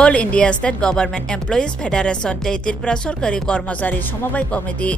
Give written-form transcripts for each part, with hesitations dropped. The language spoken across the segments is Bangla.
All India state government employees federation Tripura সরকারি কর্মচারী সমবায় কমিটি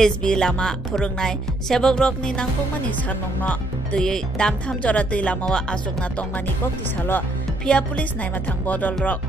এসবি লামা फोरोंनाय सेबक रकनि नांगौमानि सानमंनो दैयै दामथाम जरा दै लामावा आसुकना तंमानि कक्तिसालो फिया पुलिस नायमाथां बदल रक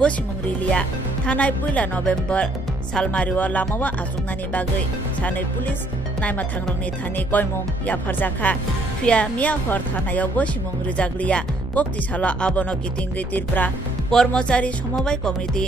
गसिमुं रिलिया थानाय पुइला नभेम्बर सालमारिवा लामावा आसुकनानि बागै सानै पुलिस नायमाथां रंनि थानि गयमुं याफारजाखा फिया मिया हर थानायाव गसिमुं रिजाग्लिया कक्तिसालो आबनो कितिंगै त्रिपुरा कर्मचारी समबाय कमिटी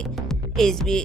एसबि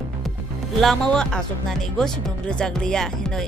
लामावा आसुकनानि गसिमुं रिजाग्लिया हिनै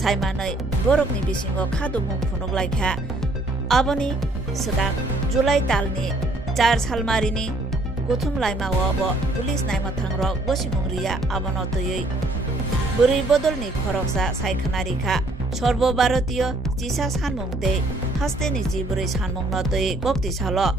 साइमानै बरकनि बिसिङाव खादुमुं फुनुगलायखा आबनि सिगां जुलाइ दाननि 4 सालमारिनि गुथुम लाइमावाव पुलिस नायमाथां रक गसिमुं रिया आबनो दैयै बुरै बदलनि खरकसा सायखानारिखा सर्वभारतीय जिसा सानमुं दै हास्तेनि जिबुरै सानमुंनो दै गक्तिसालो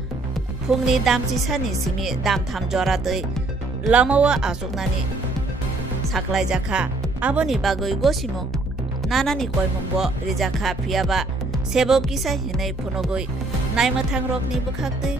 फुंनि दाम जिसानि सिमि दामथाम जरा दै लामावा आसुकनानि साख्लायजाखा आबनि बागै गसिमुं नानानि कयमुंबो रिजाखा फियाबा सेबो किसा हिनै फुनुगै नायमाथां रकनि बुखाक्तै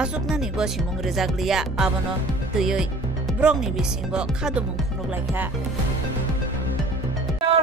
आसुकनानि गसिमुं रिजाग्लिया आबनो दैयै ब्रंनि बिसिङाव खादुमुं फुनुगलायखा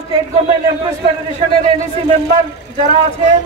স্টেট গভর্নমেন্ট এমপ্লয়িজ ফেডারেশনের এনএসি মেম্বার যারা আছেন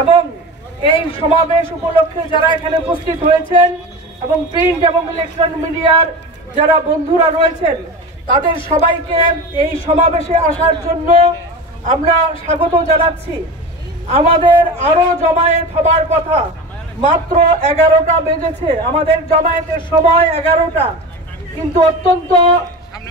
এবং এই সমাবেশ উপলক্ষে যারা এখানে উপস্থিত হয়েছেন এবং প্রিন্ট এবং ইলেকট্রনিক মিডিয়ার যারা বন্ধুরা রয়েছেন তাদের সবাইকে এই সমাবেশে আসার জন্য আমরা স্বাগত জানাচ্ছি। আমাদের আরো জমায়েত হবার কথা, মাত্র 11টা বেজেছে, আমাদের জমায়েতের সময় 11টা, কিন্তু অত্যন্ত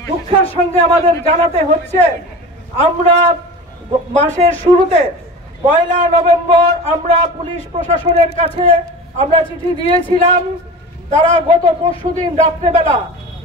দুঃখের সঙ্গে আমাদের জানাতে হচ্ছে আমরা মাসের শুরুতে 1 নভেম্বর আমরা পুলিশ প্রশাসনের কাছে আমরা চিঠি দিয়েছিলাম। তারা গত পরশুদিন রাত্রেবেলা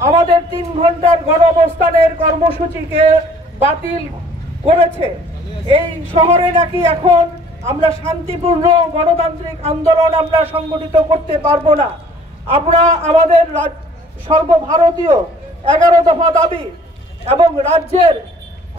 আমাদের 3 ঘন্টার গণ অবস্থানের কর্মসূচিকে বাতিল করেছে। এই শহরে নাকি এখন আমরা শান্তিপূর্ণ গণতান্ত্রিক আন্দোলন আমরা সংগঠিত করতে পারবো না। আমরা আমাদের সর্বভারতীয় 11 দফা দাবি এবং রাজ্যের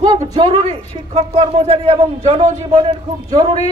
খুব জরুরি শিক্ষক কর্মচারী এবং জনজীবনের খুব জরুরি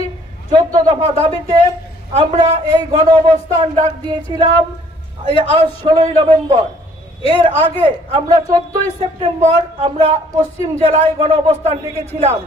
14 দফা দাবিতে আমরা এই গণ অবস্থান ডাক দিয়েছিলাম আজ 16 নভেম্বর। এর আগে আমরা 14 সেপ্টেম্বর আমরা পশ্চিম জেলায় গণ অবস্থান ডেকেছিলাম।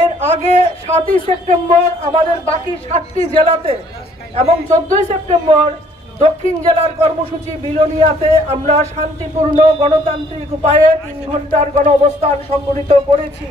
এর আগে 7 সেপ্টেম্বর আমাদের বাকি 7টি জেলাতে এবং 14 সেপ্টেম্বর দক্ষিণ জেলার কর্মসূচি বিলোনিয়াতে আমরা শান্তিপূর্ণ গণতান্ত্রিক উপায়ে 3 ঘন্টার গণ অবস্থান সংগঠিত করেছি।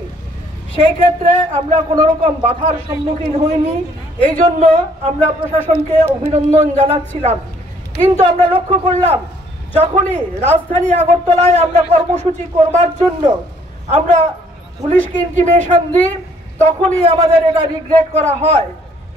সেই ক্ষেত্রে আমরা কোনো রকম বাধার সম্মুখীন হইনি, এই জন্য আমরা প্রশাসনকে অভিনন্দন জানাচ্ছিলাম। কিন্তু আমরা লক্ষ্য করলাম যখনই রাজধানী আগরতলায় আমরা কর্মসূচি করবার জন্য আমরা পুলিশকে ইন্টিমেশন দিই তখনই আমাদের এটা রিগ্রেট করা হয়।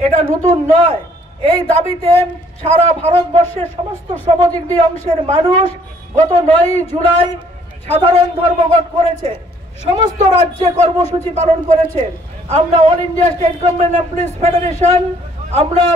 এটা নতুন নয়। এই দাবিতে সারা ভারতবর্ষের সমস্ত শ্রমজীবী অংশের মানুষ গত 9 জুলাই সাধারণ ধর্মঘট করেছে, সমস্ত রাজ্যে কর্মসূচি পালন করেছে। আমরা all India state government employees federation, আমরা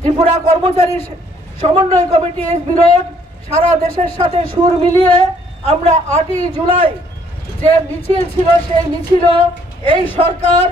ত্রিপুরা কর্মচারী সমন্বয় কমিটি এর বিরোধ সারা দেশের সাথে সুর মিলিয়ে আমরা 8ই জুলাই যে মিছিল ছিল সেই মিছিল এই সরকার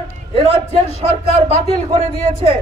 রাজ্যের সরকার বাতিল করে দিয়েছে।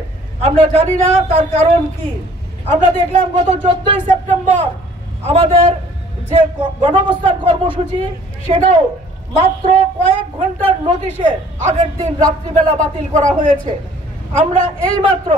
আমরা জানি না তার কারণ কি। আমরা দেখলাম গত 14 সেপ্টেম্বর আমাদের যে গণঅবস্থান কর্মসূচি সেটাও মাত্র কয়েক ঘন্টার নোটিশে আগের দিন রাত্রিবেলা বাতিল করা হয়েছে। আমরা এই মাত্র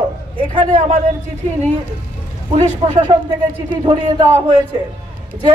এখানে আমাদের চিঠি পুলিশ প্রশাসন থেকে চিঠি ধরিয়ে দেওয়া হয়েছে যে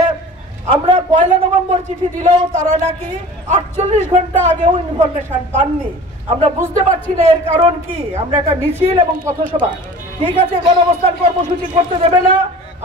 আমরা 1 নভেম্বর চিঠি দিলেও তারা নাকি 48 ঘন্টা আগেও ইনফরমেশন পাননি। আমরা বুঝতে পারছি না এর কারণ কি। আমরা একটা মিছিল এবং পথসভা, ঠিক আছে, গণঅবস্থান কর্মসূচি করতে দেবে না,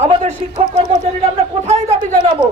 আমাদের শিক্ষক কর্মচারীরা আমরা কোথায় দাবি জানাবো?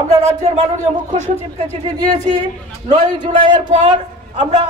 আমরা রাজ্যের মাননীয় মুখ্য সচিবকে চিঠি দিয়েছি। 9 জুলাইয়ের পর আমরা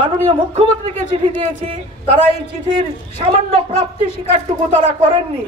মাননীয় মুখ্যমন্ত্রীকে চিঠি দিয়েছি। তারা এই চিঠির সামান্য প্রাপ্তি স্বীকারটুকু তারা করেননি।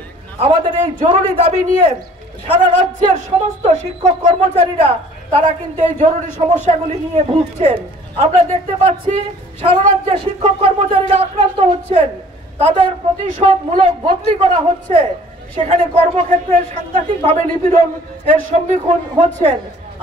আমাদের এই জরুরি দাবি নিয়ে সারা রাজ্যের সমস্ত শিক্ষক কর্মচারীরা তারা কিন্তু এই জরুরি সমস্যাগুলি নিয়ে ভুগছেন। আমরা দেখতে পাচ্ছি সারা রাজ্যের শিক্ষক কর্মচারীরা আক্রান্ত হচ্ছেন, তাদের প্রতিশোধমূলক বদলি করা হচ্ছে, সেখানে কর্মক্ষেত্রে সাংঘাতিকভাবে নিপীড়ন এর সম্মুখীন হচ্ছেন।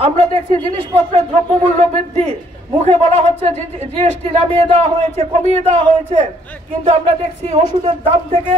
আমরা দেখছি জিনিসপত্রের দ্রব্যমূল্য বৃদ্ধি, মুখে বলা হচ্ছে জিএসটি নামিয়ে দেওয়া হয়েছে, কমিয়ে দেওয়া হয়েছে, কিন্তু আমরা দেখছি ওষুধের দাম থেকে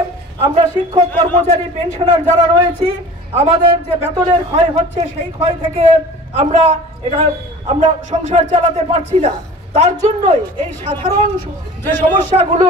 আমরা শিক্ষক কর্মচারী পেনশনার যারা রয়েছি আমাদের যে বেতনের ক্ষয় হচ্ছে সেই ক্ষয় থেকে আমরা সংসার চালাতে পারছি না। তার জন্যই এই সাধারণ যে সমস্যাগুলো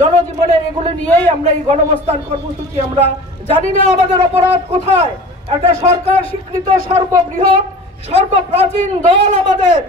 জনজীবনের, এগুলো নিয়েই আমরা এই গণঅবস্থান কর্মসূচি। আমরা জানি না আমাদের অপরাধ কোথায়। একটা সরকার স্বীকৃত সর্ববৃহৎ সর্বপ্রাচীন দল আমাদের,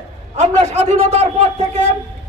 আমরা স্বাধীনতার পর থেকে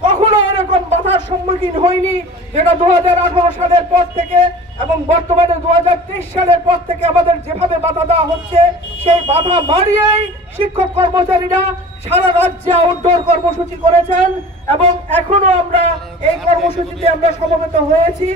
কখনো এরকম বাধার সম্মুখীন হইনি, যেটা 2018 সালের পর থেকে এবং বর্তমানে 2023 সালের পর থেকে আমাদের যেভাবে বাধা দেওয়া হচ্ছে, সেই বাধা মারিয়েই শিক্ষক কর্মচারীরা সারা রাজ্যে আউটডোর কর্মসূচি করেছেন এবং এখনো আমরা এই কর্মসূচিতে আমরা সমবেত হয়েছি।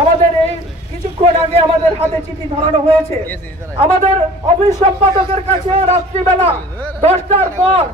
আমাদের এই কিছুক্ষণ আগে আমাদের হাতে চিঠি ধরানো হয়েছে। আমাদের অফিস সম্পাদকের কাছে রাত্রিবেলা 10টার পর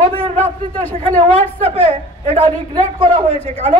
গভীর রাত্রিতে সেখানে হোয়াটসঅ্যাপে এটা রিগ্রেট করা হয়েছে। কেন?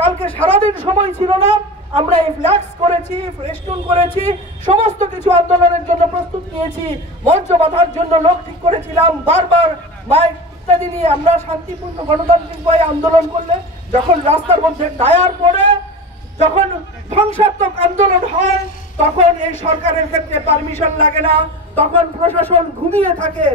কালকে সারাদিন সময় ছিল না। আমরা এই ফ্ল্যাক্স করেছি, ফেস্টুন করেছি, সমস্ত কিছু আন্দোলনের জন্য প্রস্তুত নিয়েছি, মঞ্চ বাঁধার জন্য লোক ঠিক করেছিলাম, বারবার মাইক ইত্যাদি নিয়ে আমরা শান্তিপূর্ণ গণতান্ত্রিকভাবে আন্দোলন করলে যখন রাস্তার মধ্যে টায়ার পড়ে, যখন ধ্বংসাত্মক আন্দোলন হয়, তখন এই সরকারের ক্ষেত্রে পারমিশন লাগে না, তখন প্রশাসন ঘুমিয়ে থাকে।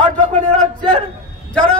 আর যখন এ রাজ্যের যারা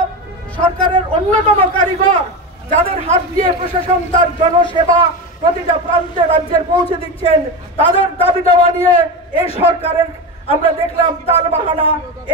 সরকারের অন্যতম কারিগর, যাদের হাত দিয়ে প্রশাসন তার জনসেবা প্রতিটা প্রান্তে রাজ্যের পৌঁছে দিচ্ছেন, তাদের দাবি দাওয়া নিয়ে এই সরকারের আমরা দেখলাম তালবাহানা।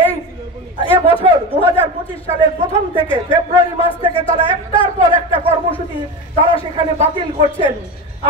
এই বছর 2025 সালের প্রথম থেকে ফেব্রুয়ারি মাস থেকে তারা একটার পর একটা কর্মসূচি তারা সেখানে বাতিল করছেন।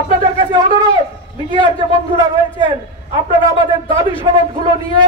আপনাদের কাছে অনুরোধ, মিডিয়ার যে বন্ধুরা রয়েছেন, আপনারা আমাদের দাবি সনদগুলো নিয়ে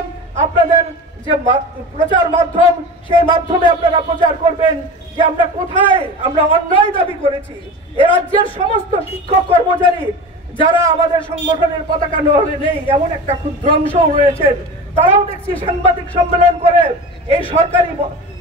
আপনাদের যে প্রচার মাধ্যম, সেই মাধ্যমে আপনারা প্রচার করবেন যে আমরা কোথায় আমরা অন্যায় দাবি করেছি। এ রাজ্যের সমস্ত শিক্ষক কর্মচারী যারা আমাদের সংগঠনের পতাকা নহলে নেই এমন একটা ক্ষুদ্র অংশও রয়েছেন, তারাও দেখছি সাংবাদিক সম্মেলন করে এই সরকারি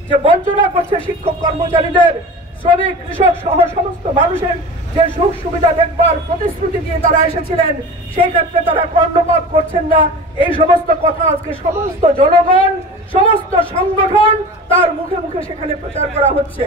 যে বঞ্চনা করছে শিক্ষক কর্মচারীদের, শ্রমিক, কৃষক সহ সমস্ত মানুষের যে সুখ সুবিধা দেখবার প্রতিশ্রুতি দিয়ে তারা এসেছিলেন, সেই ক্ষেত্রে তারা কর্ণপাত করছেন না। এই সমস্ত কথা আজকে সমস্ত জনগণ, সমস্ত সংগঠন তার মুখে মুখে সেখানে প্রচার করা হচ্ছে।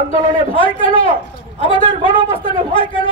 আন্দোলনে ভয় কেন? আমাদের গণঅবস্থানে ভয় কেন?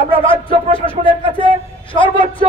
আমরা রাজ্য প্রশাসনের কাছে, সর্বোচ্চ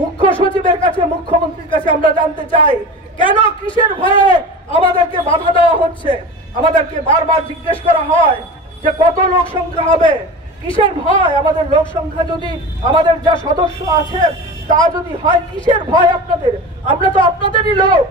মুখ্য সচিবের কাছে, মুখ্যমন্ত্রীর কাছে আমরা জানতে চাই, কেন, কিসের ভয়ে আমাদেরকে বাধা দেওয়া হচ্ছে? আমাদেরকে বারবার জিজ্ঞেস করা হয় যে কত লোক সংখ্যা হবে, কিসের ভয়? আমাদের লোক সংখ্যা যদি, আমাদের যা সদস্য আছে তা যদি হয়, কিসের ভয় আপনাদের? আমরা তো আপনাদেরই লোক।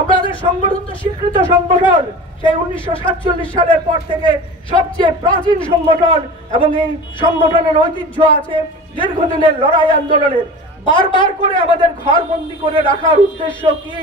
আমাদের সংগঠন তো স্বীকৃত সংগঠন, সেই 1947 সালের পর থেকে সবচেয়ে প্রাচীন সংগঠন এবং এই সংগঠনের ঐতিহ্য আছে দীর্ঘদিনের লড়াই আন্দোলনের। বারবার করে আমাদের ঘরবন্দি করে রাখার উদ্দেশ্য কি?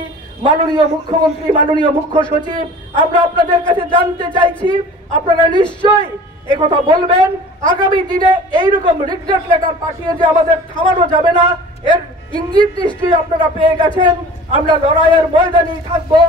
মাননীয় মুখ্যমন্ত্রী, মাননীয় মুখ্য সচিব, আমরা আপনাদের কাছে জানতে চাইছি, আপনারা নিশ্চয়ই একথা বলবেন। আগামী দিনে এইরকম রিগ্রেট লেটার পাঠিয়ে যে আমাদের থামানো যাবে না, এর ইঙ্গিত নিশ্চয়ই আপনারা পেয়ে গেছেন। আমরা লড়াইয়ের ময়দানেই থাকবো,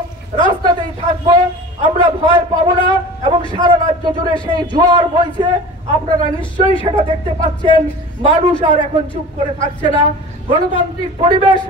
রাস্তাতেই থাকবো, আমরা ভয় পাবো না এবং সারা রাজ্য জুড়ে সেই জোয়ার বইছে। আপনারা নিশ্চয়ই সেটা দেখতে পাচ্ছেন। মানুষ আর এখন চুপ করে থাকছে না। গণতান্ত্রিক পরিবেশ,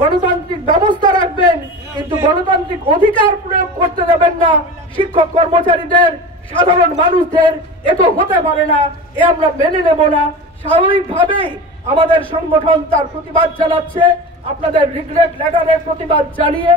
গণতান্ত্রিক ব্যবস্থা রাখবেন, কিন্তু গণতান্ত্রিক অধিকার প্রয়োগ করতে দেবেন না শিক্ষক কর্মচারীদের, সাধারণ মানুষদের। এ তো হতে পারে না, এ আমরা মেনে নেব না। স্বাভাবিকভাবেই আমাদের সংগঠন তার প্রতিবাদ জানাচ্ছে। আপনাদের রিগ্রেট লেটারের প্রতিবাদ জানিয়ে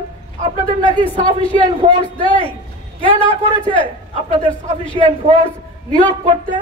আপনাদের নাকি সাফিসিয়েন্ট ফোর্স নেই। কে না করেছে আপনাদের সাফিসিয়েন্ট ফোর্স নিয়োগ করতে?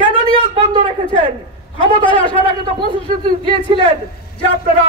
কেন নিয়োগ বন্ধ রেখেছেন? ক্ষমতায় আসার আগে তো প্রতিশ্রুতি দিয়েছিলেন যে আপনারা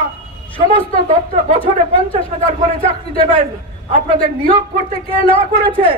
সমস্ত বছরে 50,000 করে চাকরি দেবেন। আপনাদের নিয়োগ করতে কে না করেছে?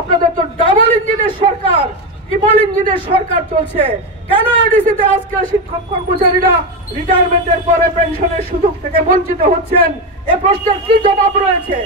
আপনাদের তো ডাবল ইঞ্জিনের সরকার, ট্রিপল ইঞ্জিনের সরকার চলছে। কেন এডিসিতে আজকে শিক্ষক কর্মচারীরা রিটায়ারমেন্টের পরে পেনশনের সুযোগ থেকে বঞ্চিত হচ্ছেন? এ প্রশ্নের কি জবাব রয়েছে?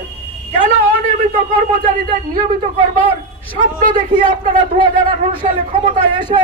কেন অনিয়মিত কর্মচারীদের নিয়মিত করবার স্বপ্ন দেখিয়ে আপনারা 2018 সালে ক্ষমতায় এসে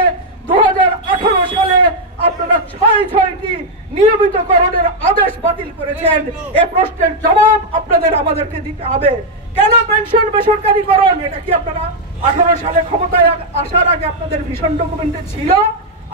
2018 সালে আপনারা 6টি নিয়মিতকরণের আদেশ বাতিল করেছেন? এ প্রশ্নের জবাব আপনাদের আমাদেরকে দিতে হবে। কেন পেনশন বেসরকারীকরণ? এটা কি আপনারা 18 সালে ক্ষমতায় আসার আগে আপনাদের ভিশন ডকুমেন্টে ছিল?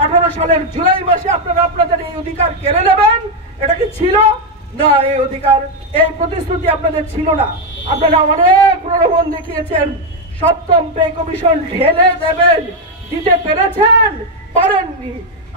18 সালের জুলাই মাসে আপনারা আপনাদের এই অধিকার কেড়ে নেবেন, এটা কি ছিল না? এই অধিকার, এই প্রতিশ্রুতি আপনাদের ছিল না। আপনারা অনেক প্রলোভন দেখিয়েছেন। 7ম পে কমিশন ঢেলে দেবেন, দিতে পেরেছেন? পারেননি।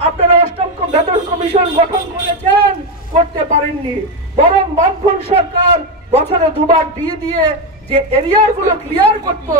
আপনারা 8ম বেতন কমিশন গঠন করেছেন, করতে পারেননি। বরং বামফ্রন্ট সরকার বছরে দুবার দিয়ে যে এরিয়াগুলো ক্লিয়ার করতো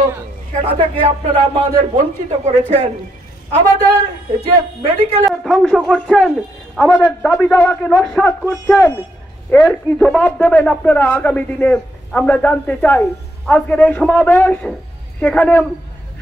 সেটা থেকে আপনারা আমাদের বঞ্চিত করেছেন। আমাদের যে মেডিকেলের ধ্বংস করছেন, আমাদের দাবি দাওয়াকে নস্যাৎ করছেন, এর কি জবাব দেবেন আপনারা আগামী দিনে আমরা জানতে চাই। আজকের এই সমাবেশ, সেখানে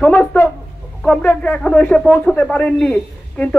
সমস্ত কমরেডরা এখনো এসে পৌঁছতে পারেননি, কিন্তু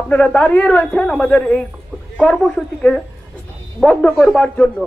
আপনারা দাঁড়িয়ে রয়েছেন আমাদের এই কর্মসূচিকে বন্ধ করবার জন্য।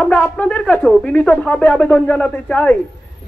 আমরা আপনাদের কাছেও বিনীতভাবে আবেদন জানাতে চাই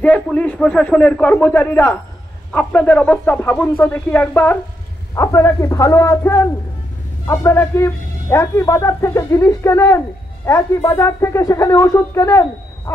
যে পুলিশ প্রশাসনের কর্মচারীরা, আপনাদের অবস্থা ভাবুন তো দেখি একবার। আপনারা কি ভালো আছেন? আপনারা কি একই বাজার থেকে জিনিস কেনেন, একই বাজার থেকে সেখানে ওষুধ কেনেন?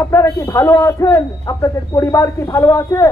আপনারা কি ভালো আছেন? আপনাদের পরিবার কি ভালো আছে?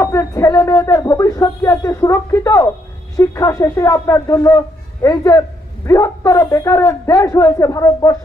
আপনার ছেলে মেয়েদের ভবিষ্যৎ কি আজকে সুরক্ষিত? শিক্ষা শেষে আপনার জন্য এই যে বৃহত্তর বেকারের দেশ হয়েছে ভারতবর্ষ,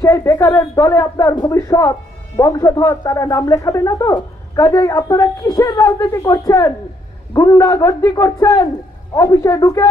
সেই বেকারের দলে আপনার ভবিষ্যৎ বংশধর তারা নাম লেখাবে না তো? কাজেই আপনারা কিসের রাজনীতি করছেন? গুন্ডাগর্দি করছেন, অফিসে ঢুকে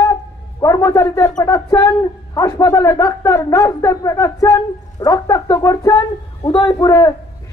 কর্মচারীদের পেটাচ্ছেন, হাসপাতালে ডাক্তার নার্সদের পেটাচ্ছেন, রক্তাক্ত করছেন, উদয়পুরে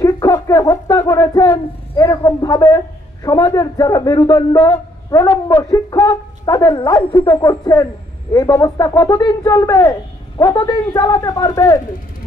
শিক্ষককে হত্যা করেছেন। এরকম ভাবে সমাজের যারা মেরুদণ্ড, প্রলম্ব শিক্ষক, তাদের লাঞ্ছিত করছেন। এই ব্যবস্থা কতদিন চলবে? কতদিন চালাতে পারবেন?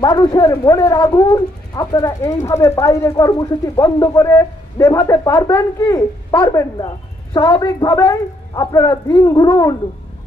মানুষের মনের আগুন আপনারা এইভাবে বাইরে কর্মসূচি বন্ধ করে নেভাতে পারবেন কি? পারবেন না। স্বাভাবিকভাবেই আপনারা দিন গুনুন।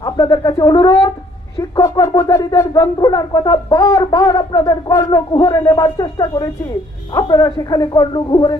আপনাদের কাছে অনুরোধ, শিক্ষক কর্মচারীদের যন্ত্রণার কথা বারবার আপনাদের কর্ণকুহরে নেবার চেষ্টা করেছি, আপনারা সেখানে কর্ণকুহরে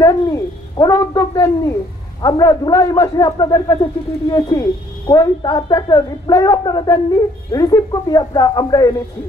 নেননি, কোনো উদ্যোগ নেননি। আমরা জুলাই মাসে আপনাদের কাছে চিঠি দিয়েছি, কই তার তো একটা রিপ্লাইও আপনারা দেননি, রিসিভ কপি আমরা এনেছি।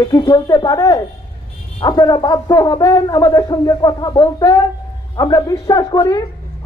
এ কি চলতে পারে? আপনারা বাধ্য হবেন আমাদের সঙ্গে কথা বলতে। আমরা বিশ্বাস করি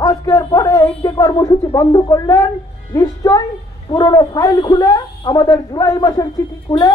আজকের পরে এই যে কর্মসূচি বন্ধ করলেন, নিশ্চয়ই পুরনো ফাইল খুলে, আমাদের জুলাই মাসের চিঠি খুলে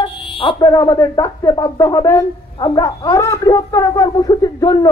আপনারা আমাদের ডাকতে বাধ্য হবেন। আমরা আরো বৃহত্তর কর্মসূচির জন্য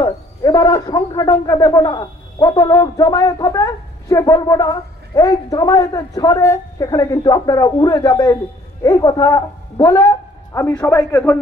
এবার আর সংখ্যা টংখ্যা দেব না, কত লোক জমায়েত হবে সে বলবো না, এই জমায়েতের ঝড়ে সেখানে কিন্তু আপনারা উড়ে যাবেন। এই কথা বলে আমি সবাইকে ধন্যবাদ।